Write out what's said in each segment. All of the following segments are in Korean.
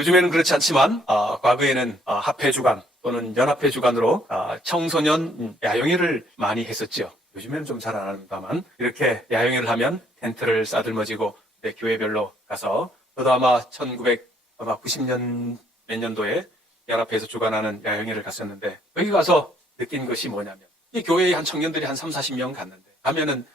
요즘에는 그렇지 않지만 과거에는 합회 주간 또는 연합회 주간으로 청소년 야영회를 많이 했었죠. 요즘에는 좀 잘 안 합니다만 이렇게 야영회를 하면 텐트를 싸들머지고 교회별로 가서 저도 아마 1990년 몇 년도에 연합회에서 주관하는 야영회를 갔었는데 여기 가서 느낀 것이 뭐냐면 이 교회에 한 청년들이 한 3, 40명 갔는데 가면은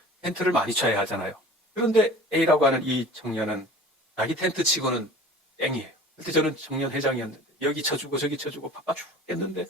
텐트를 많이 쳐야 하잖아요. 그런데 A라고 하는 이 청년은 자기 텐트 치고는 땡이에요. 그때 저는 청년 회장이었는데 여기 쳐주고 저기 쳐주고 바빠 죽겠는데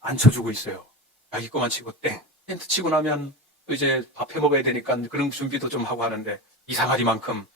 안 쳐주고 있어요. 자기 거만 치고 땡. 텐트 치고 나면 또 이제 밥 해 먹어야 되니까 그런 준비도 좀 하고 하는데 이상하리만큼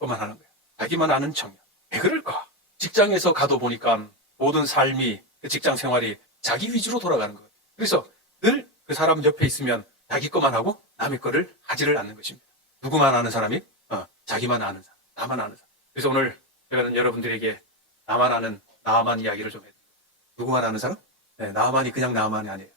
또만 하는 거예요. 자기만 아는 청년. 왜 그럴까? 직장에서 가도 보니까 모든 삶이 그 직장 생활이 자기 위주로 돌아가는 거예요. 그래서 늘 그 사람 옆에 있으면 자기 거만 하고 남의 거를 하지를 않는 것입니다. 누구만 아는 사람이? 자기만 아는 사람, 나만 아는 사람. 그래서 오늘 제가 여러분들에게 나만 아는 나만 이야기를 좀 해드릴게요. 누구만 아는 사람? 네, 나만이 그냥 나만이 아니에요.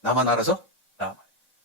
나만 알아서 나만.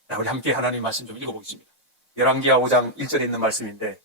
자, 우리 함께 하나님 말씀 좀 읽어보겠습니다. 열왕기하 5장 1절에 있는 말씀인데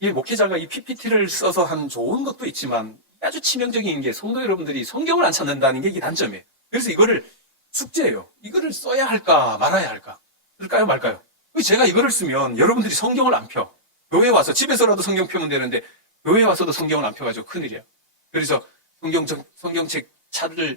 이 목회자가 이 PPT를 써서 한 좋은 것도 있지만 아주 치명적인 게 성도 여러분들이 성경을 안 찾는다는 게 이게 단점이에요. 그래서 이거를 숙제예요. 이거를 써야 할까 말아야 할까? 쓸까요 말까요? 제가 이거를 쓰면 여러분들이 성경을 안 펴. 교회에 와서 집에서라도 성경 펴면 되는데 교회에 와서도 성경을 안 펴가지고 큰일이야. 그래서 성경책 찾는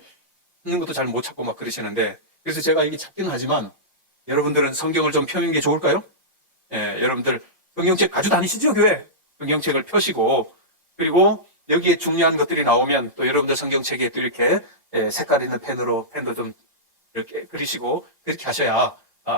것도 잘 못 찾고 막 그러시는데 그래서 제가 이게 찾기는 하지만 여러분들은 성경을 좀 펴는 게 좋을까요? 예, 여러분들 성경책 가지고 다니시죠 교회? 성경책을 펴시고 그리고 여기에 중요한 것들이 나오면 또 여러분들 성경책에 또 이렇게 색깔 있는 펜도 좀 이렇게 그리시고 그렇게 하셔야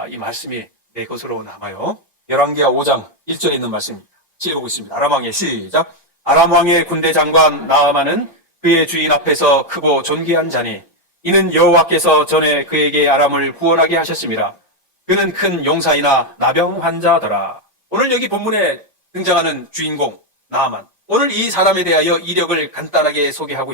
이 말씀이 내 것으로 남아요. 열왕기하 5장 1절에 있는 말씀입니다. 읽어보겠습니다. 아람 왕의 시작. 아람 왕의 군대 장관 나아만은 그의 주인 앞에서 크고 존귀한 자니 이는 여호와께서 전에 그에게 아람을 구원하게 하셨습니다. 그는 큰 용사이나 나병 환자더라. 오늘 여기 본문에 등장하는 주인공 나아만. 오늘 이 사람에 대하여 이력을 간단하게 소개하고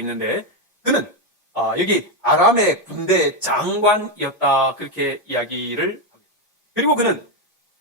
있는데 그는 여기 아람의 군대 장관이었다 그렇게 이야기를 합니다. 그리고 그는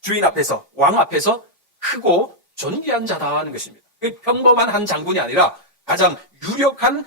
주인 앞에서 왕 앞에서 크고 존귀한 자다 하는 것입니다. 평범한 한 장군이 아니라 가장 유력한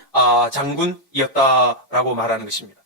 장군이었다라고 말하는 것입니다.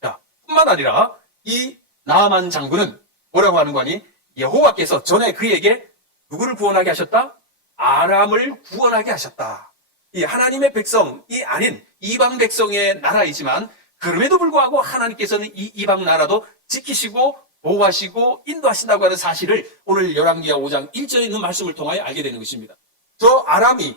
자, 뿐만 아니라 이 나아만 장군은 뭐라고 하는 거니? 여호와께서 전에 그에게 누구를 구원하게 하셨다? 아람을 구원하게 하셨다. 이 하나님의 백성이 아닌 이방 백성의 나라이지만 그럼에도 불구하고 하나님께서는 이 이방 나라도 지키시고 보호하시고 인도하신다고 하는 사실을 오늘 열왕기하 5장 1절에 있는 말씀을 통하여 알게 되는 것입니다. 저 아람이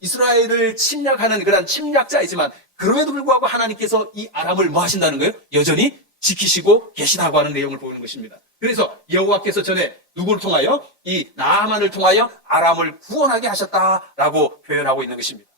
이스라엘을 침략하는 그런 침략자이지만 그럼에도 불구하고 하나님께서 이 아람을 뭐 하신다는 거예요? 여전히 지키시고 계시다고 하는 내용을 보이는 것입니다. 그래서 여호와께서 전에 누구를 통하여? 이 나아만을 통하여 아람을 구원하게 하셨다라고 표현하고 있는 것입니다.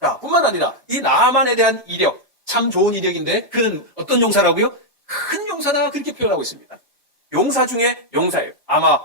자, 뿐만 아니라 이 나아만에 대한 이력, 참 좋은 이력인데 그는 어떤 용사라고요? 큰 용사다 그렇게 표현하고 있습니다. 용사 중에 용사예요. 아마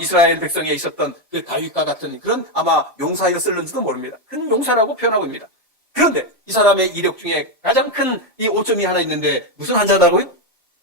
이스라엘 백성에 있었던 그 다윗과 같은 그런 아마 용사였을는지도 모릅니다. 큰 용사라고 표현하고 있습니다. 그런데 이 사람의 이력 중에 가장 큰 이 오점이 하나 있는데 무슨 환자다고요?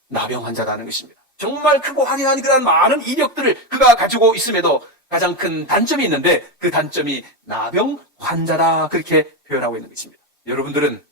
나병 환자라는 것입니다. 정말 크고 화려한 그런 많은 이력들을 그가 가지고 있음에도 가장 큰 단점이 있는데 그 단점이 나병 환자다 그렇게 표현하고 있는 것입니다. 여러분들은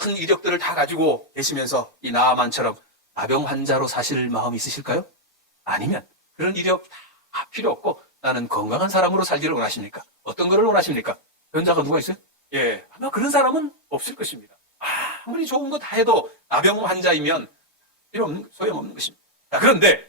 큰 이력들을 다 가지고 계시면서 이 나아만처럼 나병 환자로 사실 마음이 있으실까요? 아니면 그런 이력 다 필요 없고 나는 건강한 사람으로 살기를 원하십니까? 어떤 거를 원하십니까? 현자가 누가 있어요? 예, 아마 그런 사람은 없을 것입니다. 아무리 좋은 거 다 해도 나병 환자이면 소용없는 것입니다. 자, 그런데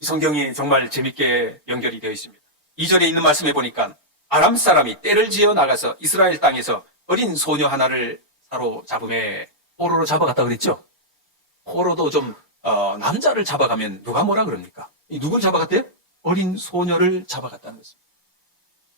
이 성경이 정말 재밌게 연결이 되어 있습니다. 2절에 있는 말씀에 보니까 아람 사람이 떼를 지어 나가서 이스라엘 땅에서 어린 소녀 하나를 사로잡음에 포로로 잡아갔다 그랬죠? 포로도 좀 남자를 잡아가면 누가 뭐라 그럽니까? 누구를 잡아갔대요? 어린 소녀를 잡아갔다는 것입니다.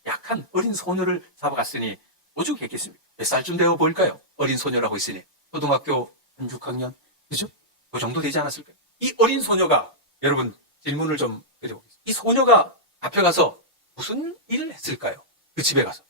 약한 어린 소녀를 잡아갔으니 오죽했겠습니까? 몇 살쯤 되어 보일까요? 어린 소녀라고 했으니 초등학교 6학년 그죠? 그 정도 되지 않았을까요? 이 어린 소녀가 여러분 질문을 좀 드려보겠습니다. 이 소녀가 잡혀가서 무슨 일을 했을까요? 그 집에 가서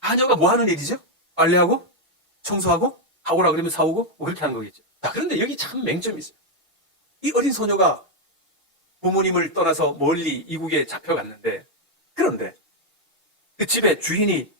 하녀가 뭐 하는 일이죠? 빨래하고 청소하고 사오라 그러면 사오고 뭐 그렇게 하는 거겠죠. 자, 그런데 여기 참 맹점이 있어요. 이 어린 소녀가 부모님을 떠나서 멀리 이국에 잡혀갔는데 그런데 그 집의 주인이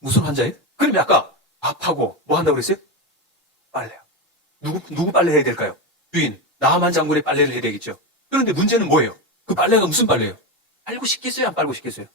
무슨 환자예요? 그러면 아까 밥하고 뭐 한다고 그랬어요? 빨래요. 누구 빨래 해야 될까요? 주인, 나만 장군의 빨래를 해야 되겠죠. 그런데 문제는 뭐예요? 그 빨래가 무슨 빨래예요? 빨고 싶겠어요? 안 빨고 싶겠어요?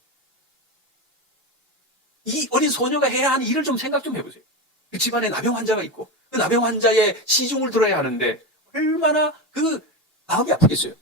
이 어린 소녀가 해야 하는 일을 좀 생각 좀 해보세요. 그 집안에 나병 환자가 있고 그 나병 환자의 시중을 들어야 하는데 얼마나 그 마음이 아프겠어요.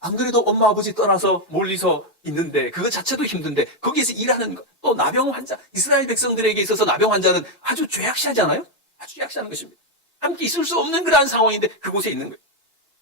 안 그래도 엄마 아버지 떠나서 멀리서 있는데 그거 자체도 힘든데 거기에서 일하는 또 나병 환자, 이스라엘 백성들에게 있어서 나병 환자는 아주 죄악시하잖아요. 아주 약시하는 것입니다. 함께 있을 수 없는 그러한 상황인데 그곳에 있는 거예요.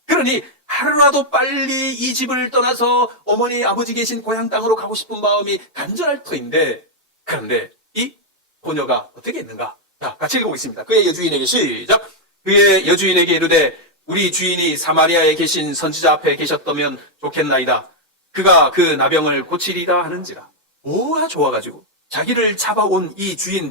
그러니 하루라도 빨리 이 집을 떠나서 어머니 아버지 계신 고향 땅으로 가고 싶은 마음이 간절할 터인데, 그런데 이 소녀가 어떻게 했는가? 자, 같이 읽어보겠습니다. 그의 여주인에게 시작. 그의 여주인에게 이르되 우리 주인이 사마리아에 계신 선지자 앞에 계셨다면 좋겠나이다. 그가 그 나병을 고치리라 하는지라. 뭐가 좋아가지고 자기를 잡아온 이 주인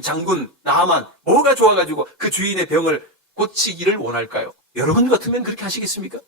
장군 나아만 뭐가 좋아가지고 그 주인의 병을 고치기를 원할까요? 여러분 같으면 그렇게 하시겠습니까?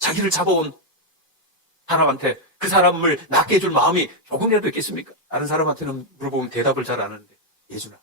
자기를 잡아온 사람한테 그 사람을 낫게 해줄 마음이 조금이라도 있겠습니까? 다른 사람한테는 물어보면 대답을 잘 안 하는데, 예준아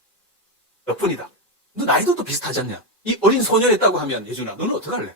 몇 분이다. 너 나이도 또 비슷하지 않냐? 이 어린 소녀였다고 하면, 예준아 너는 어떡할래?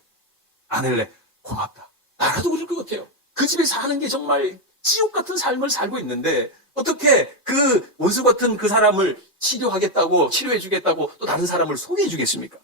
안 할래? 고맙다. 나라도 그럴 것 같아요. 그 집에 사는 게 정말 지옥 같은 삶을 살고 있는데 어떻게 그 원수 같은 그 사람을 치료하겠다고, 치료해 주겠다고 또 다른 사람을 소개해 주겠습니까?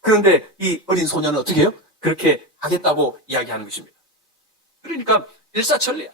그런데 이 어린 소녀는 어떻게 해요? 그렇게 하겠다고 이야기하는 것입니다. 그러니까 일사천리야.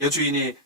여주인이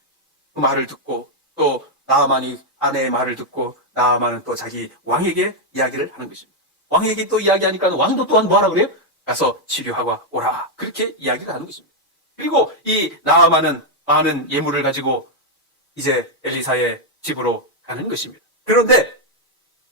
그 말을 듣고 또 나아만이 아내의 말을 듣고 나아만은 또 자기 왕에게 이야기를 하는 것입니다. 왕에게 또 이야기하니까 왕도 또한 뭐하라 그래요? 가서 치료하고 오라. 그렇게 이야기를 하는 것입니다. 그리고 이 나아만은 많은 예물을 가지고 이제 엘리사의 집으로 가는 것입니다. 그런데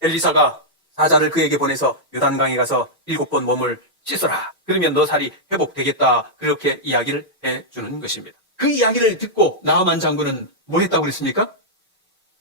엘리사가 사자를 그에게 보내서 요단강에 가서 7번 몸을 씻어라. 그러면 너 살이 회복되겠다. 그렇게 이야기를 해주는 것입니다. 그 이야기를 듣고 나아만 장군은 뭐 했다고 그랬습니까?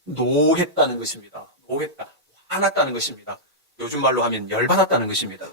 노했다는 것입니다. 노했다. 화났다는 것입니다. 요즘 말로 하면 열받았다는 것입니다.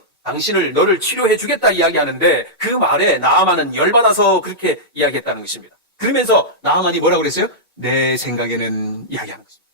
너를 치료해 주겠다 이야기하는데 그 말에 나아만은 열받아서 그렇게 이야기했다는 것입니다. 그러면서 나아만이 뭐라고 그랬어요? 내 생각에는 이야기하는 것입니다.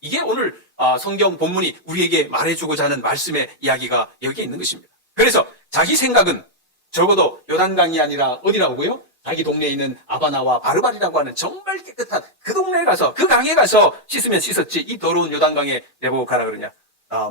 이게 오늘 성경 본문이 우리에게 말해주고자 하는 말씀의 이야기가 여기에 있는 것입니다. 그래서 자기 생각은 적어도 요단강이 아니라 어디라고요? 자기 동네에 있는 아바나와 바르발이라고 하는 정말 깨끗한 그 동네에 가서 그 강에 가서 씻으면 씻었지 이 더러운 요단강에 내보고 가라 그러냐?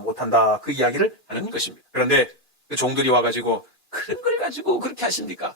못한다. 그 이야기를 하는 것입니다. 그런데 그 종들이 와가지고 그런 걸 가지고 그렇게 하십니까?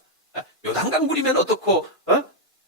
요단강 물이면 어떻고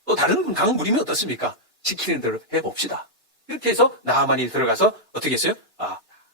또 다른 강 물이면 어떻습니까? 시키는 대로 해봅시다. 이렇게 해서 나아만이 들어가서 어떻게 했어요?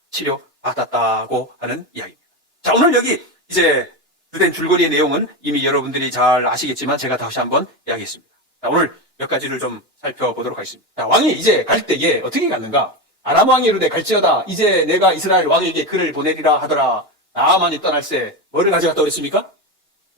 치료 받았다고 하는 이야기입니다. 자, 오늘 여기 이제 주된 줄거리의 내용은 이미 여러분들이 잘 아시겠지만 제가 다시 한번 이야기했습니다. 자, 오늘 몇 가지를 좀 살펴보도록 하겠습니다. 자, 왕이 이제 갈 때에 어떻게 갔는가? 아람 왕이 이르되 갈지어다. 이제 내가 이스라엘 왕에게 글을 보내리라 하더라. 나아만이 떠날새 뭐를 가져갔다고 그랬습니까?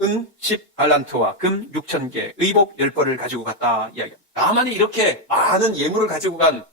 은 10달란트와 금 6,000개, 의복 10벌을 가지고 갔다 이야기합니다. 나아만이 이렇게 많은 예물을 가지고 간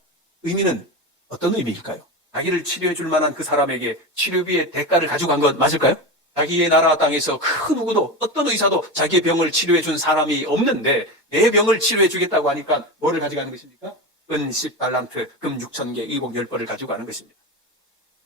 의미는 어떤 의미일까요? 자기를 치료해 줄 만한 그 사람에게 치료비의 대가를 가지고 간 건 맞을까요? 자기의 나라 땅에서 그 누구도 어떤 의사도 자기의 병을 치료해 준 사람이 없는데 내 병을 치료해 주겠다고 하니까 뭐를 가져가는 것입니까? 은 10달란트, 금 6,000개, 의복 10벌을 가지고 가는 것입니다.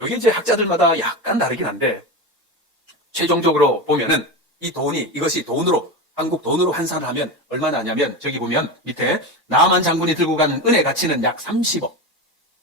여기 이제 학자들마다 약간 다르긴 한데 최종적으로 보면은 이것이 돈으로 한국 돈으로 환산을 하면 얼마나 하냐면 저기 보면 밑에 나아만 장군이 들고 간 은의 가치는 약 30억.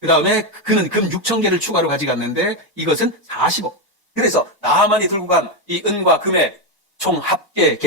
그 다음에 그는 금 6,000개를 추가로 가져갔는데 이것은 40억. 그래서 나아만이 들고 간 이 은과 금의 총 합계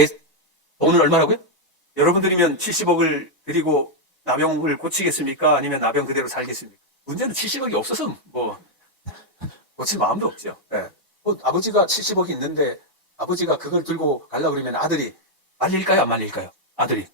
돈은 얼마라고요? 여러분들이면 70억을 드리고 나병을 고치겠습니까? 아니면 나병 그대로 살겠습니까? 문제는 70억이 없어서 고칠 마음도 없죠. 네. 아버지가 70억이 있는데 아버지가 그걸 들고 가려고 그러면 아들이 말릴까요? 안 말릴까요? 아들이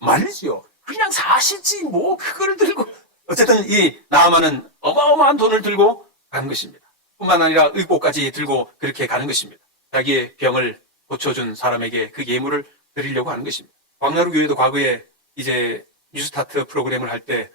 말리지요. 그냥 사시지 뭐 그걸 들고. 어쨌든 이 나아만은 어마어마한 돈을 들고 가는 것입니다. 뿐만 아니라 의복까지 들고 그렇게 가는 것입니다. 자기의 병을 고쳐준 사람에게 그 예물을 드리려고 하는 것입니다. 광야루 교회도 과거에 이제 뉴스타트 프로그램을 할 때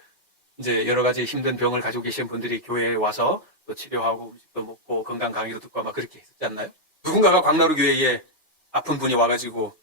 이제 여러 가지 힘든 병을 가지고 계신 분들이 교회에 와서 또 치료하고 음식도 먹고 건강 강의도 듣고 아마 그렇게 했었지 않나요? 누군가가 광나루 교회에 아픈 분이 와가지고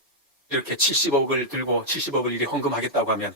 이렇게 70억을 들고 70억을 이렇게 헌금하겠다고 하면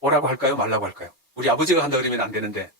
뭐라고 할까요? 말라고 할까요? 우리 아버지가 한다 그러면 안 되는데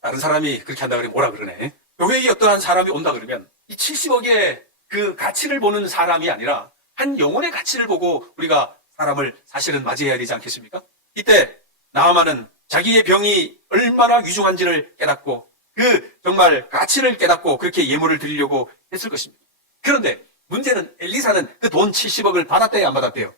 다른 사람이 그렇게 한다 그러면 뭐라 그러네. 교회에 어떠한 사람이 온다 그러면 이 70억의 그 가치를 보는 사람이 아니라 한 영혼의 가치를 보고 우리가 사람을 사실은 맞이해야 되지 않겠습니까? 이때 나아만은 자기의 병이 얼마나 위중한지를 깨닫고 그 정말 가치를 깨닫고 그렇게 예물을 드리려고 했을 것입니다. 그런데 문제는 엘리사는 그 돈 70억을 받았대요, 안 받았대요?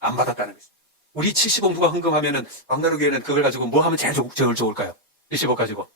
안 받았다는 것입니다. 우리 70억 누가 헌금하면은 왕나루 교회는 그걸 가지고 뭐 하면 제일 좋을까요? 70억 가지고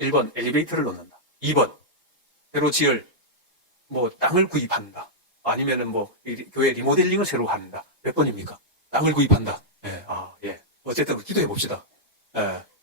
1번 엘리베이터를 놓는다. 2번 새로 지을 뭐 땅을 구입한다. 아니면은 뭐 교회 리모델링을 새로 한다. 몇 번입니까? 땅을 구입한다. 예, 예. 어쨌든 기도해 봅시다.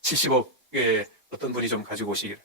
70억에 어떤 분이 좀 가지고 오시기를.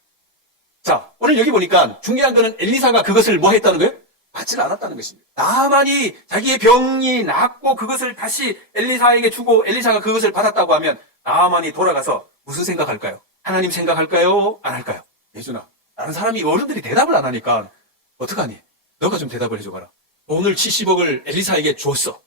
자, 오늘 여기 보니까 중요한 거는 엘리사가 그것을 뭐 했다는 거예요? 받지 않았다는 것입니다. 나만이 자기의 병이 낫고 그것을 다시 엘리사에게 주고 엘리사가 그것을 받았다고 하면 나만이 돌아가서 무슨 생각할까요? 하나님 생각할까요? 안 할까요? 예준아, 다른 사람이 어른들이 대답을 안 하니까 어떡하니? 너가 좀 대답을 해줘봐라. 오늘 70억을 엘리사에게 줬어.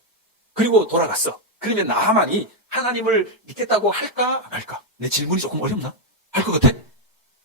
그리고 돌아갔어. 그러면 나만이 하나님을 믿겠다고 할까? 안 할까? 내 질문이 조금 어렵나? 할 것 같아?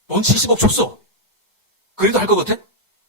돈 70억 줬어. 그래도 할 것 같아?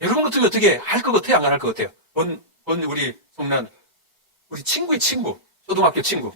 여러분 같으면 어떻게 할 것 같아요? 안 할 것 같아요? 우리 성난, 우리 친구의 친구, 초등학교 친구.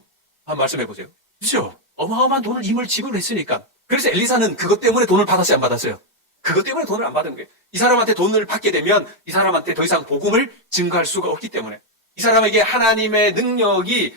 한번 말씀해 보세요. 그죠? 어마어마한 돈을 임을 지불했으니까. 그래서 엘리사는 그것 때문에 돈을 받았어요? 안 받았어요? 그것 때문에 돈을 안 받은 거예요. 이 사람한테 돈을 받게 되면 이 사람한테 더 이상 복음을 증거할 수가 없기 때문에. 이 사람에게 하나님의 능력이,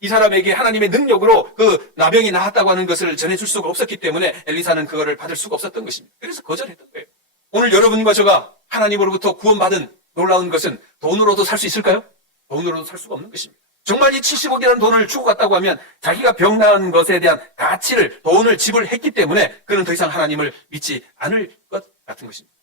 이 사람에게 하나님의 능력으로 그 나병이 나았다고 하는 것을 전해줄 수가 없었기 때문에 엘리사는 그거를 받을 수가 없었던 것입니다. 그래서 거절했던 거예요. 오늘 여러분과 저가 하나님으로부터 구원받은 놀라운 것은 돈으로도 살 수 있을까요? 돈으로도 살 수가 없는 것입니다. 정말 이 70억이라는 돈을 주고 갔다고 하면 자기가 병 나은 것에 대한 가치를, 돈을 지불했기 때문에 그는 더 이상 하나님을 믿지 않을 것 같은 것입니다.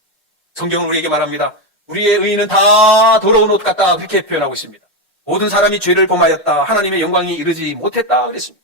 성경은 우리에게 말합니다. 우리의 의인은 다 더러운 옷 같다. 그렇게 표현하고 있습니다. 모든 사람이 죄를 범하였다. 하나님의 영광이 이르지 못했다. 그랬습니다.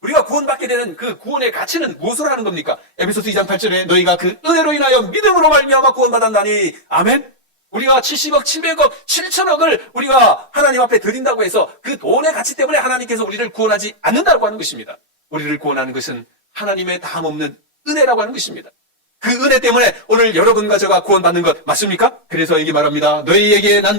우리가 구원받게 되는 그 구원의 가치는 무엇으로 하는 겁니까? 에베소서 2장 8절에 너희가 그 은혜로 인하여 믿음으로 말미암아 구원받았나니. 아멘. 우리가 70억, 700억, 7천억을 우리가 하나님 앞에 드린다고 해서 그 돈의 가치 때문에 하나님께서 우리를 구원하지 않는다고 하는 것입니다. 우리를 구원하는 것은 하나님의 다함없는 은혜라고 하는 것입니다. 그 은혜 때문에 오늘 여러분과 저가 구원받는 것 맞습니까? 그래서 여기 말합니다. 너희에게 난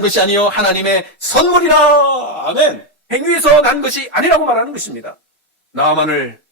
것이 아니요 하나님의 선물이라. 아멘. 행위에서 난 것이 아니라고 말하는 것입니다. 나아만을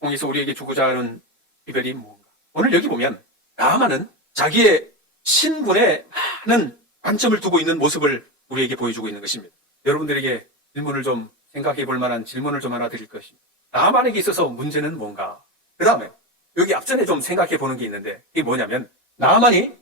통해서 우리에게 주고자 하는 비결이 무엇인가? 오늘 여기 보면 나아만은 자기의 신분에 많은 관점을 두고 있는 모습을 우리에게 보여주고 있는 것입니다. 여러분들에게 질문을 좀 생각해 볼 만한 질문을 좀 하나 드릴 것입니다. 나아만에게 있어서 문제는 뭔가? 그 다음에 여기 앞전에 좀 생각해 보는 게 있는데 이게 뭐냐면 나아만이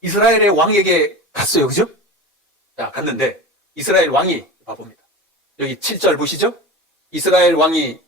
이스라엘의 왕에게 갔어요. 그죠? 자, 갔는데 이스라엘 왕이 봐봅니다. 여기 7절 보시죠? 이스라엘 왕이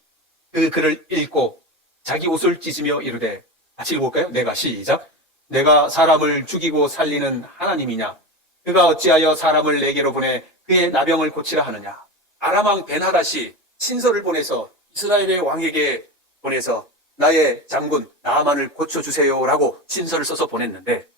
그 글을 읽고 자기 옷을 찢으며 이르되, 같이 읽어볼까요? 내가 시작. 내가 사람을 죽이고 살리는 하나님이냐? 그가 어찌하여 사람을 내게로 보내 그의 나병을 고치라 하느냐? 아람 왕 벤하닷이 친서를 보내서 이스라엘의 왕에게 보내서 나의 장군 나아만을 고쳐주세요라고 친서를 써서 보냈는데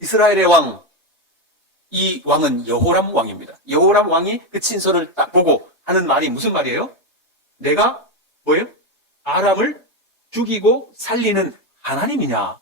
이스라엘의 왕, 이 왕은 여호람 왕입니다. 여호람 왕이 그 친서를 딱 보고 하는 말이 무슨 말이에요? 내가 뭐예요? 아람을 죽이고 살리는 하나님이냐?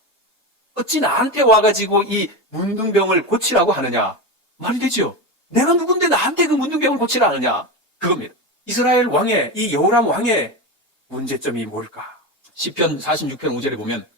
어찌 나한테 와가지고 이 문둥병을 고치라고 하느냐? 말이 되죠? 내가 누군데 나한테 그 문둥병을 고치라 하느냐? 그겁니다. 이스라엘 왕의, 이 여호람 왕의 문제점이 뭘까? 시편 46편 5절에 보면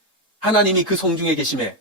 하나님이 그 성중에 계심에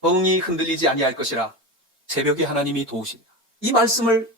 엉이 흔들리지 아니할 것이라 새벽에 하나님이 도우신다. 이 말씀을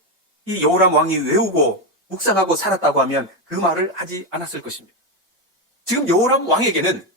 이 여호람 왕이 외우고 묵상하고 살았다고 하면 그 말을 하지 않았을 것입니다. 지금 여호람 왕에게는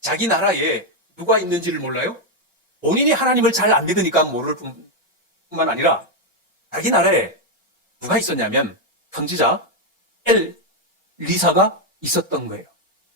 자기 나라에 누가 있는지를 몰라요? 본인이 하나님을 잘 안 믿으니까 모를 뿐만 아니라 자기 나라에 누가 있었냐면 선지자 엘리사가 있었던 거예요.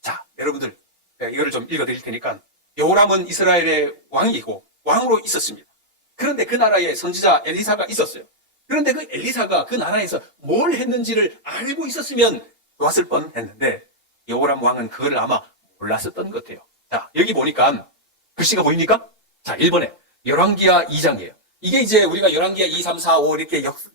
자, 여러분들 이거를 좀 읽어드릴 테니까 여호람은 이스라엘의 왕이고 왕으로 있었습니다. 그런데 그 나라에 선지자 엘리사가 있었어요. 그런데 그 엘리사가 그 나라에서 뭘 했는지를 알고 있었으면 좋았을 뻔했는데 여호람 왕은 그걸 아마 몰랐었던 것 같아요. 자, 여기 보니까 글씨가 보입니까? 자, 1번에 열왕기하 2장이에요. 이게 이제 우리가 열왕기하 2, 3, 4, 5 이렇게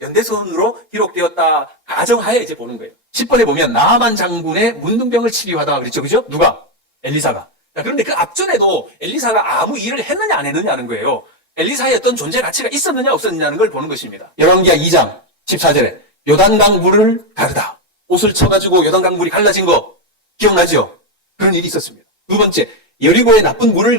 연대선으로 기록되었다 가정하에 이제 보는 거예요. 10번에 보면 나아만 장군의 문둥병을 치료하다 그랬죠. 그죠? 누가? 엘리사가. 자, 그런데 그 앞전에도 엘리사가 아무 일을 했느냐 안 했느냐는 거예요. 엘리사의 어떤 존재 가치가 있었느냐 없었느냐는 걸 보는 것입니다. 열왕기하 2장 14절에 요단강 물을 가르다. 옷을 쳐가지고 요단강 물이 갈라진 거 기억나죠? 그런 일이 있었습니다. 두 번째, 여리고의 나쁜 물을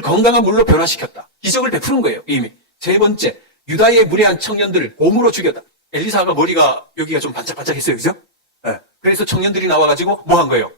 건강한 물로 변화시켰다. 기적을 베푸는 거예요, 이미. 세 번째, 유다의 무례한 청년들을 곰으로 죽였다. 엘리사가 머리가 여기가 좀 반짝반짝했어요, 그죠? 네. 그래서 청년들이 나와가지고 뭐 한 거예요?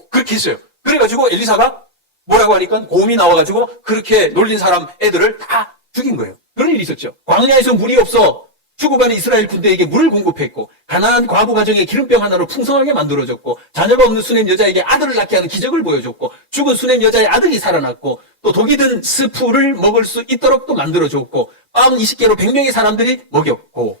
그렇게 했어요. 그래가지고 엘리사가 뭐라고 하니까 곰이 나와가지고 그렇게 놀린 사람 애들을 다 죽인 거예요. 그런 일이 있었죠. 광야에서 물이 없어 죽어가는 이스라엘 군대에게 물을 공급했고, 가난한 과부 가정에 기름병 하나로 풍성하게 만들어졌고, 자녀가 없는 수냄 여자에게 아들을 낳게 하는 기적을 보여줬고, 죽은 수냄 여자의 아들이 살아났고, 또 독이 든 스프를 먹을 수 있도록 또 만들어줬고, 빵 20개로 100명의 사람들이 먹였고,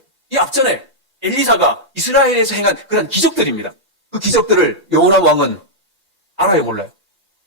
이 앞전에 엘리사가 이스라엘에서 행한 그런 기적들입니다. 그 기적들을 여호람 왕은 알아요, 몰라요?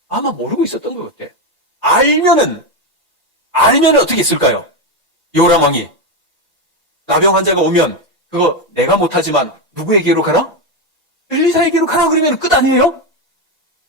아마 모르고 있었던 것 같아. 알면은 어떻게 했을까요? 여호람 왕이 나병 환자가 오면 그거 내가 못하지만 누구에게로 가라? 엘리사에게로 가라 그러면 끝 아니에요?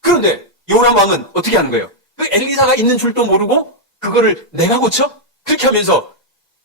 그런데 여호람 왕은 어떻게 하는 거예요? 그 엘리사가 있는 줄도 모르고 그거를 내가 고쳐? 그렇게 하면서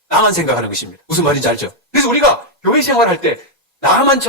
나만 생각하는 것입니다. 무슨 말인지 알죠? 그래서 우리가 교회 생활할 때 나만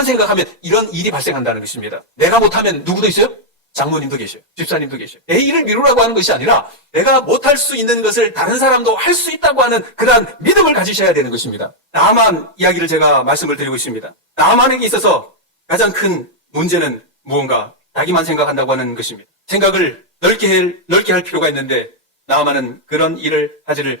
생각하면 이런 일이 발생한다는 것입니다. 내가 못하면 누구도 있어요? 장모님도 계셔요. 집사님도 계셔요. 내 일을 미루라고 하는 것이 아니라 내가 못할 수 있는 것을 다른 사람도 할 수 있다고 하는 그러한 믿음을 가지셔야 되는 것입니다. 나만 이야기를 제가 말씀을 드리고 있습니다. 나만에게 있어서 가장 큰 문제는 무언가 자기만 생각한다고 하는 것입니다. 생각을 넓게 할 필요가 있는데 나아만은 그런 일을 하지를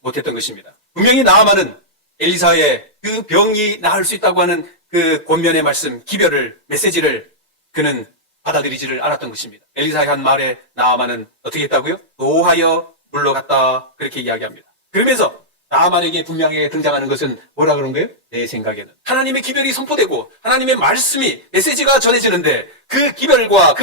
못했던 것입니다. 분명히 나아만은 엘리사의 그 병이 나을 수 있다고 하는 그 권면의 말씀, 기별을, 메시지를 그는 받아들이지를 않았던 것입니다. 엘리사의 한 말에 나아만은 어떻게 했다고요? 노하여 물러갔다 그렇게 이야기합니다. 그러면서 나아만에게 분명히 등장하는 것은 뭐라 그런 거예요? 내 생각에는 하나님의 기별이 선포되고 하나님의 말씀이 메시지가 전해지는데 그 기별과 그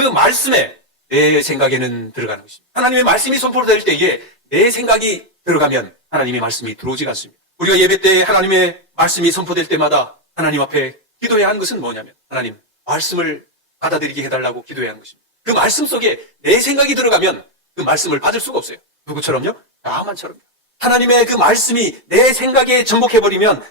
말씀에 내 생각에는 들어가는 것입니다. 하나님의 말씀이 선포될 때에 내 생각이 들어가면 하나님의 말씀이 들어오지 않습니다. 우리가 예배 때 하나님의 말씀이 선포될 때마다 하나님 앞에 기도해야 하는 것은 뭐냐면 하나님 말씀을 받아들이게 해달라고 기도해야 하는 것입니다. 그 말씀 속에 내 생각이 들어가면 그 말씀을 받을 수가 없어요. 누구처럼요? 나만처럼요. 하나님의 그 말씀이 내 생각에 전복해버리면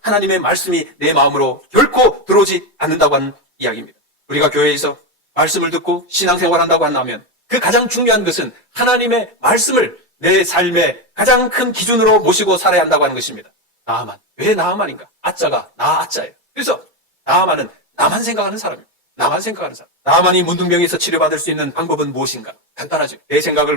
하나님의 말씀이 내 마음으로 결코 들어오지 않는다고 하는 이야기입니다. 우리가 교회에서 말씀을 듣고 신앙생활한다고 한다면 그 가장 중요한 것은 하나님의 말씀을 내 삶의 가장 큰 기준으로 모시고 살아야 한다고 하는 것입니다. 나아만. 왜 나아만인가? 아짜가 나 아짜예요. 그래서 나아만은 나만 생각하는 사람입니다. 나만 생각하는 사람. 나만이 문둥병에서 치료받을 수 있는 방법은 무엇인가? 간단하죠. 내 생각을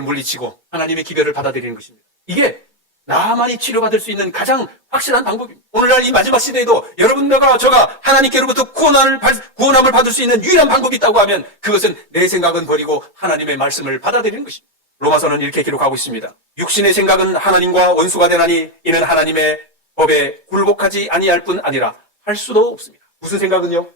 물리치고 하나님의 기별을 받아들이는 것입니다. 이게 나만이 치료받을 수 있는 가장 확실한 방법입니다. 오늘날 이 마지막 시대에도 여러분들과 저가 하나님께로부터 구원함을 받을 수 있는 유일한 방법이 있다고 하면 그것은 내 생각은 버리고 하나님의 말씀을 받아들이는 것입니다. 로마서는 이렇게 기록하고 있습니다. 육신의 생각은 하나님과 원수가 되나니 이는 하나님의 법에 굴복하지 아니할 뿐 아니라 할 수도 없습니다. 무슨 생각은요?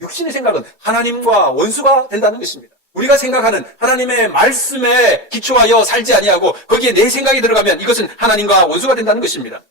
육신의 생각은 하나님과 원수가 된다는 것입니다. 우리가 생각하는 하나님의 말씀에 기초하여 살지 아니하고 거기에 내 생각이 들어가면 이것은 하나님과 원수가 된다는 것입니다.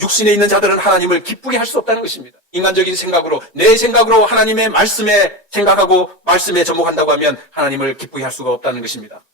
육신에 있는 자들은 하나님을 기쁘게 할 수 없다는 것입니다. 인간적인 생각으로 내 생각으로 하나님의 말씀에 생각하고 말씀에 접목한다고 하면 하나님을 기쁘게 할 수가 없다는 것입니다.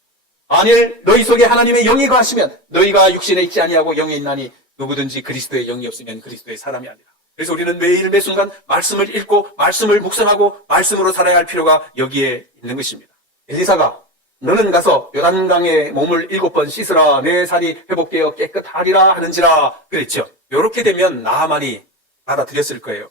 만일 너희 속에 하나님의 영이 거하시면 너희가 육신에 있지 아니하고 영에 있나니 누구든지 그리스도의 영이 없으면 그리스도의 사람이 아니라. 그래서 우리는 매일 매순간 말씀을 읽고 말씀을 묵상하고 말씀으로 살아야 할 필요가 여기에 있는 것입니다. 엘리사가 너는 가서 요단강에 몸을 7번 씻으라 내 살이 회복되어 깨끗하리라 하는지라 그랬죠. 이렇게 되면 나아만이 받아들였을 거예요.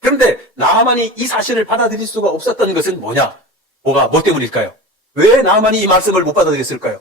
그런데 나아만이 이 사실을 받아들일 수가 없었던 것은 뭐냐? 뭐 때문일까요? 왜 나아만이 이 말씀을 못 받아들였을까요?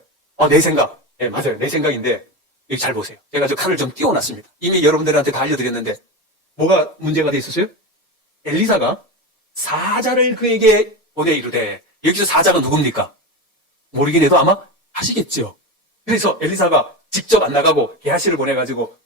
내 생각. 네, 맞아요. 내 생각인데 여기 잘 보세요. 제가 저 칼을 좀 띄워놨습니다. 이미 여러분들한테 다 알려드렸는데 뭐가 문제가 돼 있었어요? 엘리사가 사자를 그에게 보내 이르되 여기서 사자가 누굽니까? 모르긴 해도 아마 하시겠죠. 그래서 엘리사가 직접 안 나가고 게하시를 보내가지고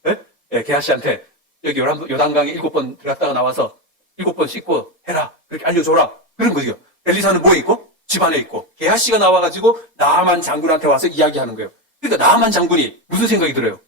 게하시한테 여기 요단강에 7번 들어갔다가 나와서 7번 씻고 해라. 그렇게 알려줘라. 그런 거죠. 엘리사는 뭐에 있고? 집안에 있고 게하시가 나와가지고 나아만 장군한테 와서 이야기하는 거예요. 그러니까 나아만 장군이 무슨 생각이 들어요?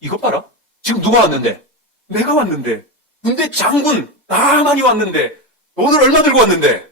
이것 봐라. 지금 누가 왔는데? 내가 왔는데 군대 장군 나만이 왔는데 돈을 얼마 들고 왔는데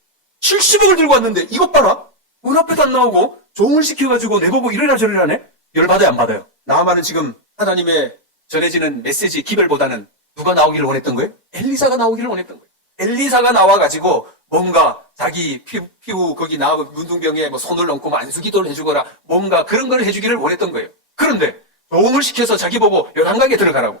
70억을 들고 왔는데 이것 봐라. 문 앞에도 안 나오고 종을 시켜가지고 내보고 이래라 저래라 하네. 열받아요 안 받아요? 나만은 지금 하나님의 전해지는 메시지 기별보다는 누가 나오기를 원했던 거예요? 엘리사가 나오기를 원했던 거예요. 엘리사가 나와가지고 뭔가 자기 피부 거기 나오고 문둥병에 뭐 손을 얹고 뭐 안수기도를 해주거나 뭔가 그런 걸 해주기를 원했던 거예요. 그런데 종을 시켜서 자기 보고 요단강에 들어가라고.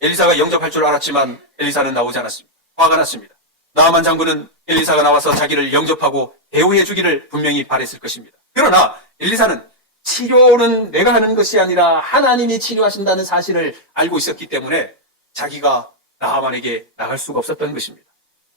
엘리사가 영접할 줄 알았지만 엘리사는 나오지 않았습니다. 화가 났습니다. 나아만 장군은 엘리사가 나와서 자기를 영접하고 대우해 주기를 분명히 바랬을 것입니다. 그러나 엘리사는 치료는 내가 하는 것이 아니라 하나님이 치료하신다는 사실을 알고 있었기 때문에 자기가 나아만에게 나갈 수가 없었던 것입니다.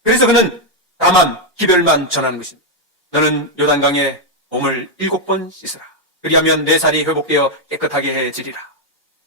그래서 그는 다만 기별만 전하는 것입니다. 너는 요단강에 몸을 7번 씻으라. 그리하면 내 살이 회복되어 깨끗하게 해지리라.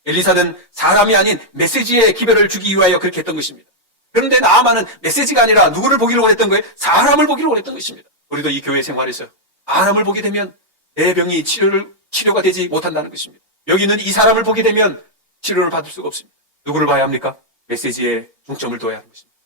엘리사는 사람이 아닌 메시지의 기별을 주기 위하여 그렇게 했던 것입니다. 그런데 나아만은 메시지가 아니라 누구를 보기를 원했던 거예요? 사람을 보기를 원했던 것입니다. 우리도 이 교회 생활에서 사람을 보게 되면 내 병이 치료가 되지 못한다는 것입니다. 여기는 이 사람을 보게 되면 치료를 받을 수가 없습니다. 누구를 봐야 합니까? 메시지에 중점을 둬야 하는 것입니다.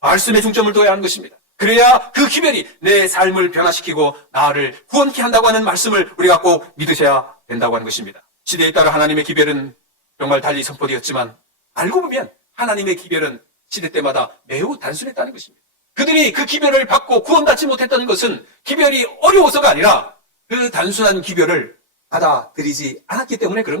말씀에 중점을 둬야 하는 것입니다. 그래야 그 기별이 내 삶을 변화시키고 나를 구원케 한다고 하는 말씀을 우리가 꼭 믿으셔야 된다고 하는 것입니다. 시대에 따라 하나님의 기별은 정말 달리 선포되었지만 알고 보면 하나님의 기별은 시대 때마다 매우 단순했다는 것입니다. 그들이 그 기별을 받고 구원받지 못했다는 것은 기별이 어려워서가 아니라 그 단순한 기별을 받아들이지 않았기 때문에 그런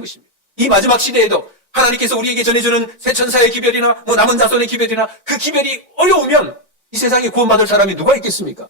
것입니다. 이 마지막 시대에도 하나님께서 우리에게 전해주는 새 천사의 기별이나 남은 자손의 기별이나 그 기별이 어려우면 이 세상에 구원받을 사람이 누가 있겠습니까?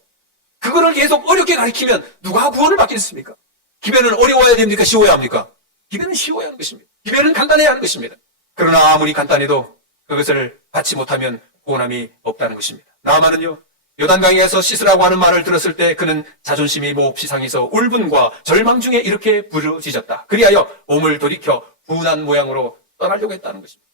그거를 계속 어렵게 가르치면 누가 구원을 받겠습니까? 기별은 어려워야 됩니까? 쉬워야 합니까? 기별은 쉬워야 하는 것입니다. 기별은 간단해야 하는 것입니다. 그러나 아무리 간단해도 그것을 받지 못하면 구원함이 없다는 것입니다. 나아만은요, 요단강에서 씻으라고 하는 말을 들었을 때 그는 자존심이 몹시 상해서 울분과 절망 중에 이렇게 부르짖었다. 그리하여 몸을 돌이켜 분한 모양으로 떠나려고 했다는 것입니다.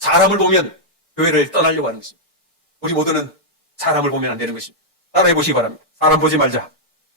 사람을 보면 교회를 떠나려고 하는 것입니다. 우리 모두는 사람을 보면 안 되는 것입니다. 따라해 보시기 바랍니다. 사람 보지 말자.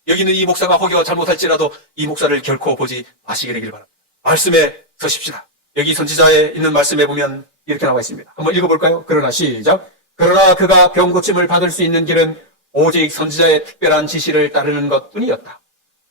여기는 이 목사가 혹여 잘못할지라도 이 목사를 결코 보지 마시게 되길 바랍니다. 말씀에 서십시다. 여기 선지자에 있는 말씀에 보면 이렇게 나와 있습니다. 한번 읽어볼까요? 그러나 시작. 그러나 그가 병 고침을 받을 수 있는 길은 오직 선지자의 특별한 지시를 따르는 것뿐이었다.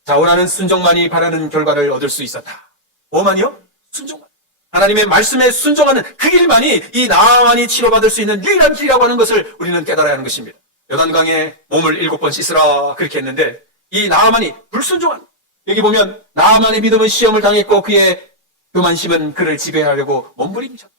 자원하는 순종만이 바라는 결과를 얻을 수 있었다. 뭐만이요? 순종만. 하나님의 말씀에 순종하는 그 길만이 이 나아만이 치료받을 수 있는 유일한 길이라고 하는 것을 우리는 깨달아야 하는 것입니다. 요단강에 몸을 7번 씻으라 그렇게 했는데 이 나아만이 불순종한, 여기 보면 나아만의 믿음은 시험을 당했고 그의 교만심은 그를 지배하려고 몸부림쳤다.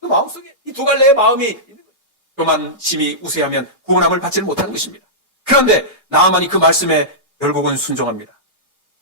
그 마음속에 이 두 갈래의 마음이 있는 거예요. 교만심이 우세하면 구원함을 받지는 못하는 것입니다. 그런데 나아만이 그 말씀에 결국은 순종합니다.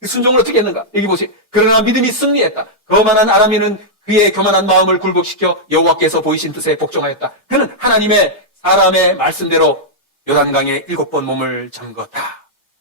그 순종을 어떻게 했는가? 여기 보세요. 그러나 믿음이 승리했다. 거만한 아람인은 그의 교만한 마음을 굴복시켜 여호와께서 보이신 뜻에 복종하였다. 그는 하나님의 사람의 말씀대로 요단강에 7번 몸을 잠궜다.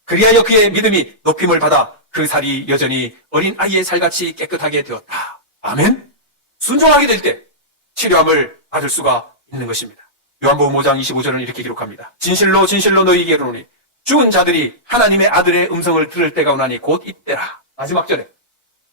그리하여 그의 믿음이 높임을 받아 그 살이 여전히 어린 아이의 살같이 깨끗하게 되었다. 아멘. 순종하게 될 때 치료함을 받을 수가 있는 것입니다. 요한복음 5장 25절은 이렇게 기록합니다. 진실로 진실로 너희에게 이르노니 죽은 자들이 하나님의 아들의 음성을 들을 때가 오나니 곧 이때라. 마지막 절에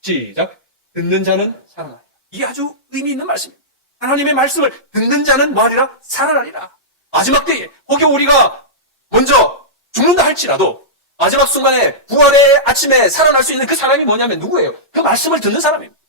시작. 듣는 자는 살아나리라. 이게 아주 의미 있는 말씀입니다. 하나님의 말씀을 듣는 자는 뭐하리라? 살아나리라. 마지막 때에 혹여 우리가 먼저 죽는다 할지라도 마지막 순간에 부활의 아침에 살아날 수 있는 그 사람이 뭐냐면 누구예요? 그 말씀을 듣는 사람입니다.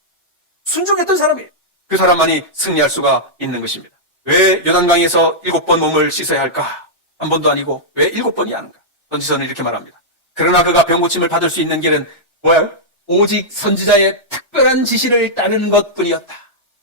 순종했던 사람이에요. 그 사람만이 승리할 수가 있는 것입니다. 왜 요단강에서 7번 몸을 씻어야 할까? 한 번도 아니고 왜 7번이 하는가? 선지서는 이렇게 말합니다. 그러나 그가 병고침을 받을 수 있는 길은 뭐예요? 오직 선지자의 특별한 지시를 따르는 것뿐이었다.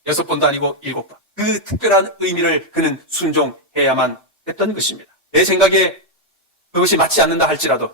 6번도 아니고 7번. 그 특별한 의미를 그는 순종해야만 했던 것입니다. 내 생각에 그것이 맞지 않는다 할지라도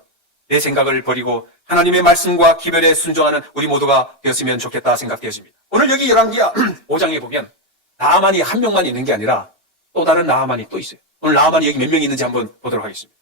내 생각을 버리고 하나님의 말씀과 기별에 순종하는 우리 모두가 되었으면 좋겠다 생각되어집니다. 오늘 여기 열왕기하 5장에 보면 나아만이 한 명만 있는 게 아니라 또 다른 나아만이 또 있어요. 오늘 나아만이 여기 몇 명이 있는지 한번 보도록 하겠습니다.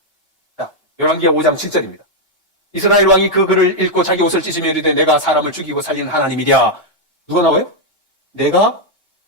자, 열왕기하 5장 7절입니다. 이스라엘 왕이 그 글을 읽고 자기 옷을 찢으며 이르되 내가 사람을 죽이고 살리는 하나님이랴. 누가 나와요? 내가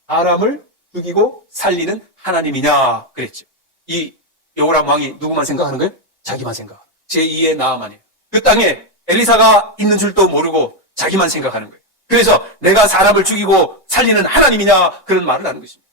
사람을 죽이고 살리는 하나님이냐 그랬죠. 이 여호람 왕이 누구만 생각하는 거예요? 자기만 생각하는 거예요. 제2의 나아만이에요. 그 땅에 엘리사가 있는 줄도 모르고 자기만 생각하는 거예요. 그래서 내가 사람을 죽이고 살리는 하나님이냐 그런 말을 하는 것입니다.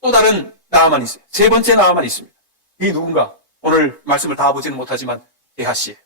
또 다른 나아만이 있어요. 세 번째 나아만이 있습니다. 이 누군가? 오늘 말씀을 다 보지는 못하지만 게하시예요.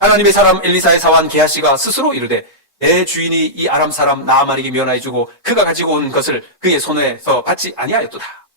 하나님의 사람 엘리사의 사환 게하시가 스스로 이르되 내 주인이 이 아람 사람 나아만에게 면하여 주고 그가 가지고 온 것을 그의 손에서 받지 아니하였도다.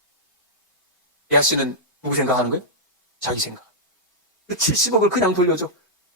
게하시는 누구 생각하는 거예요? 자기 생각. 그 70억을 그냥 돌려줘.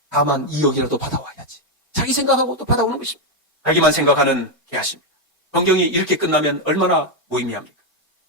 다만 2억이라도 받아와야지. 자기 생각하고 또 받아오는 것입니다. 자기만 생각하는 게하시입니다. 성경이 이렇게 끝나면 얼마나 무의미합니까?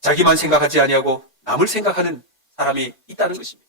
자기만 생각하지 아니하고 남을 생각하는 사람이 있다는 것입니다.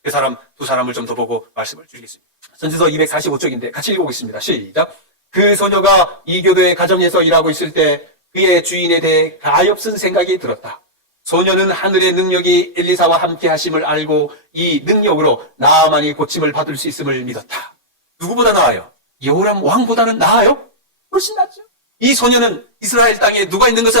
그 사람, 두 사람을 좀 더 보고 말씀을 드리겠습니다. 선지서 245쪽인데 같이 읽어보겠습니다. 시작. 그 소녀가 이 교도의 가정에서 일하고 있을 때 그의 주인에 대해 가엾은 생각이 들었다. 소녀는 하늘의 능력이 엘리사와 함께 하심을 알고 이 능력으로 나아만이 고침을 받을 수 있음을 믿었다. 누구보다 나아요? 여호람 왕보다는 나아요? 훨씬 낫죠. 이 소녀는 이스라엘 땅에 누가 있는 것을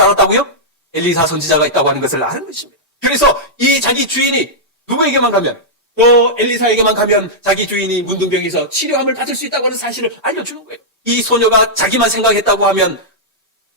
알았다고요? 엘리사 선지자가 있다고 하는 것을 아는 것입니다. 그래서 이 자기 주인이 누구에게만 가면, 또 엘리사에게만 가면 자기 주인이 문둥병에서 치료함을 받을 수 있다고 하는 사실을 알려주는 거예요. 이 소녀가 자기만 생각했다고 하면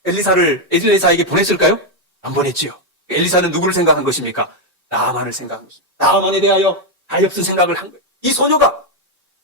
엘리사를 엘리사에게 보냈을까요? 안 보냈지요. 엘리사는 누구를 생각한 것입니까? 나아만을 생각한 것입니다. 나아만에 대하여 가엾은 생각을 한 거예요. 이 소녀가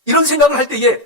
이런 생각을 할 때에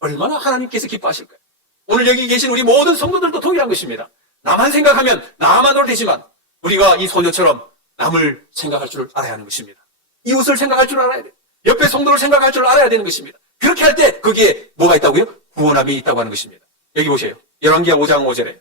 얼마나 하나님께서 기뻐하실까요? 오늘 여기 계신 우리 모든 성도들도 동일한 것입니다. 나만 생각하면 나만으로 되지만 우리가 이 소녀처럼 남을 생각할 줄 알아야 하는 것입니다. 이웃을 생각할 줄 알아야 돼요. 옆에 성도를 생각할 줄 알아야 되는 것입니다. 그렇게 할 때 거기에 뭐가 있다고요? 구원함이 있다고 하는 것입니다. 여기 보세요. 열왕기하 5장 5절에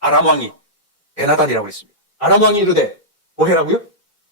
아람 왕이 베나단이라고 했습니다. 아람 왕이 이르되 뭐해라고요?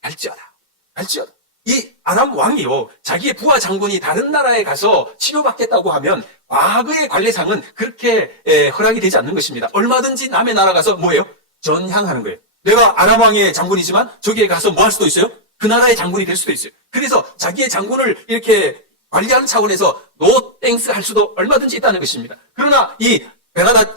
갈지어다. 갈지어다. 이 아람 왕이요, 자기의 부하 장군이 다른 나라에 가서 치료받겠다고 하면 과거의 관례상은 그렇게 허락이 되지 않는 것입니다. 얼마든지 남의 나라 가서 뭐예요? 전향하는 거예요. 내가 아람 왕의 장군이지만 저기에 가서 뭐 할 수도 있어요? 그 나라의 장군이 될 수도 있어요. 그래서 자기의 장군을 이렇게 관리하는 차원에서 노 땡스 할 수도 얼마든지 있다는 것입니다. 그러나 이 베나단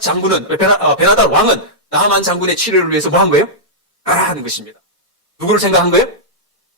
장군은, 베나단 왕은 나하만 장군의 치료를 위해서 뭐 한 거예요? 가라 하는 것입니다. 누구를 생각한 거예요?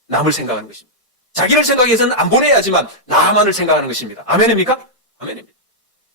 남을 생각하는 것입니다. 자기를 생각해서는 안 보내야지만 나만을 생각하는 것입니다. 아멘입니까? 아멘입니다.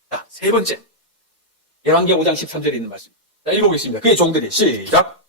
자, 세 번째. 열왕기하 5장 13절에 있는 말씀. 자, 읽어보겠습니다. 그의 종들이 시작.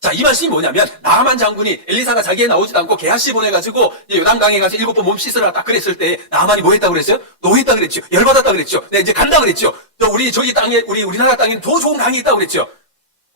자, 이 말씀이 뭐냐면 나하만 장군이 엘리사가 자기에 나오지도 않고 게하시 보내가지고 요단강에 가서 7번 몸 씻으라 딱 그랬을 때 나하만이 뭐 했다고 그랬어요? 노했다 그랬죠. 열받았다 그랬죠. 네, 이제 간다 그랬죠. 또 우리 저기 땅에 우리나라 땅에 더 좋은 강이 있다고 그랬죠.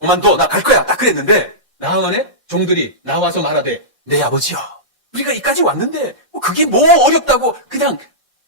그만둬, 나 갈 거야. 딱 그랬는데 나하만의 종들이 나와서 말하되 네 아버지요, 우리가 이까지 왔는데 뭐 그게 뭐 어렵다고 그냥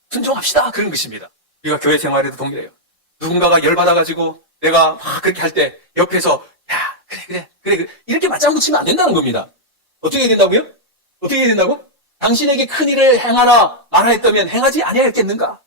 순종합시다 그런 것입니다. 우리가 교회 생활에도 동일해요. 누군가가 열받아가지고 내가 막 그렇게 할 때 옆에서 야 그래 이렇게 맞장구 치면 안 된다는 겁니다. 어떻게 해야 된다고요? 어떻게 해야 된다고? 당신에게 큰 일을 행하라 말하였다면 행하지 아니하였겠는가?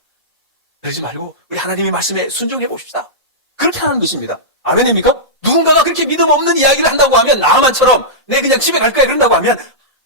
그러지 말고 우리 하나님의 말씀에 순종해 봅시다. 그렇게 하는 것입니다. 아멘입니까? 누군가가 그렇게 믿음 없는 이야기를 한다고 하면 나만처럼 내 그냥 집에 갈 거야 그런다고 하면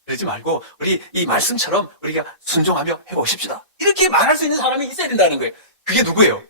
그러지 말고 우리 이 말씀처럼 우리가 순종하며 해보십시다. 이렇게 말할 수 있는 사람이 있어야 된다는 거예요. 그게 누구예요?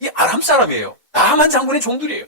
이 아람 사람이에요. 나하만 장군의 종들이에요.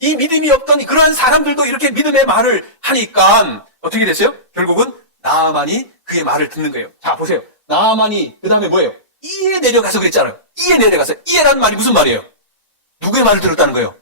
이 믿음이 없던 그러한 사람들도 이렇게 믿음의 말을 하니까 어떻게 됐어요? 결국은 나하만이 그의 말을 듣는 거예요. 자, 보세요. 나하만이 그 다음에 뭐예요? 이에 내려가서 그랬잖아요. 이에 내려가서. 이에라는 말이 무슨 말이에요? 누구의 말을 들었다는 거예요?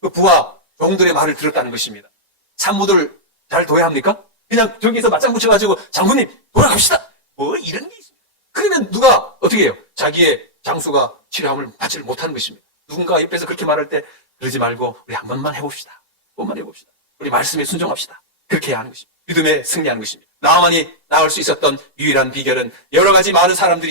그 부하 종들의 말을 들었다는 것입니다. 산모들 잘 둬야 합니까? 그냥 저기서 맞장구 쳐가지고 장군님 돌아갑시다. 뭐 이런 게 있습니다. 그러면 누가 어떻게 해요? 자기의 장수가 치료함을 받지를 못하는 것입니다. 누군가 옆에서 그렇게 말할 때 그러지 말고 우리 한 번만 해봅시다. 한 번만 해봅시다. 우리 말씀에 순종합시다. 그렇게 해야 하는 것입니다. 믿음에 승리하는 것입니다. 나만이 나을 수 있었던 유일한 비결은 여러 가지 많은 사람들이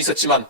있었지만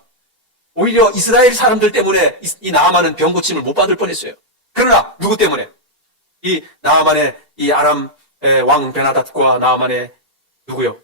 오히려 이스라엘 사람들 때문에 이 나아만은 병 고침을 못 받을 뻔했어요. 그러나 누구 때문에? 이 나아만의 이 아람 왕 베나닷과 나아만의 누구요?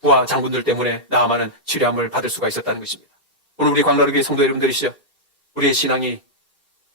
부하 장군들 때문에 나아만은 치료함을 받을 수가 있었다는 것입니다. 오늘 우리 광라르교회 성도 여러분들이시죠? 우리의 신앙이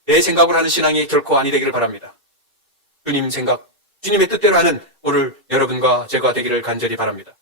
내 생각으로 하는 신앙이 결코 아니 되기를 바랍니다. 주님 생각, 주님의 뜻대로 하는 오늘 여러분과 제가 되기를 간절히 바랍니다.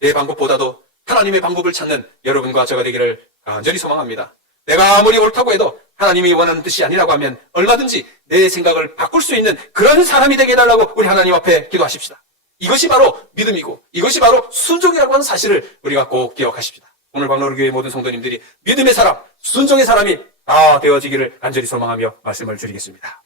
내 방법보다도 하나님의 방법을 찾는 여러분과 제가 되기를 간절히 소망합니다. 내가 아무리 옳다고 해도 하나님이 원하는 뜻이 아니라고 하면 얼마든지 내 생각을 바꿀 수 있는 그런 사람이 되게 해달라고 우리 하나님 앞에 기도하십시다. 이것이 바로 믿음이고 이것이 바로 순종이라고 하는 사실을 우리가 꼭 기억하십시다. 오늘 광로교회 모든 성도님들이 믿음의 사람, 순종의 사람이 다 되어지기를 간절히 소망하며 말씀을 드리겠습니다.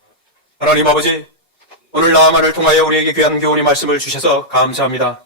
하나님 아버지, 오늘 나아만을 통하여 우리에게 귀한 교훈의 말씀을 주셔서 감사합니다.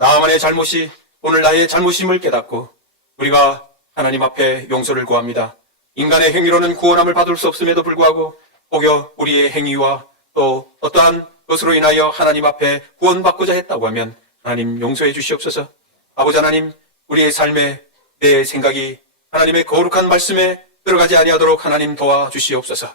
나만의 잘못이 오늘 나의 잘못임을 깨닫고 우리가 하나님 앞에 용서를 구합니다. 인간의 행위로는 구원함을 받을 수 없음에도 불구하고 혹여 우리의 행위와 또 어떠한 것으로 인하여 하나님 앞에 구원받고자 했다고 하면 하나님 용서해 주시옵소서. 아버지 하나님, 우리의 삶에 내 생각이 하나님의 거룩한 말씀에 들어가지 아니하도록 하나님 도와주시옵소서.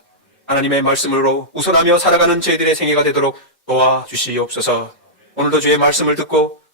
하나님의 말씀으로 우선하며 살아가는 저희들의 생애가 되도록 도와주시옵소서. 오늘도 주의 말씀을 듣고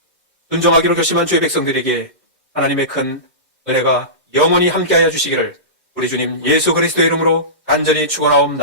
순종하기로 결심한 주의 백성들에게 하나님의 큰 은혜가 영원히 함께하여 주시기를 우리 주님 예수 그리스도의 이름으로 간절히 축원하옵나이다.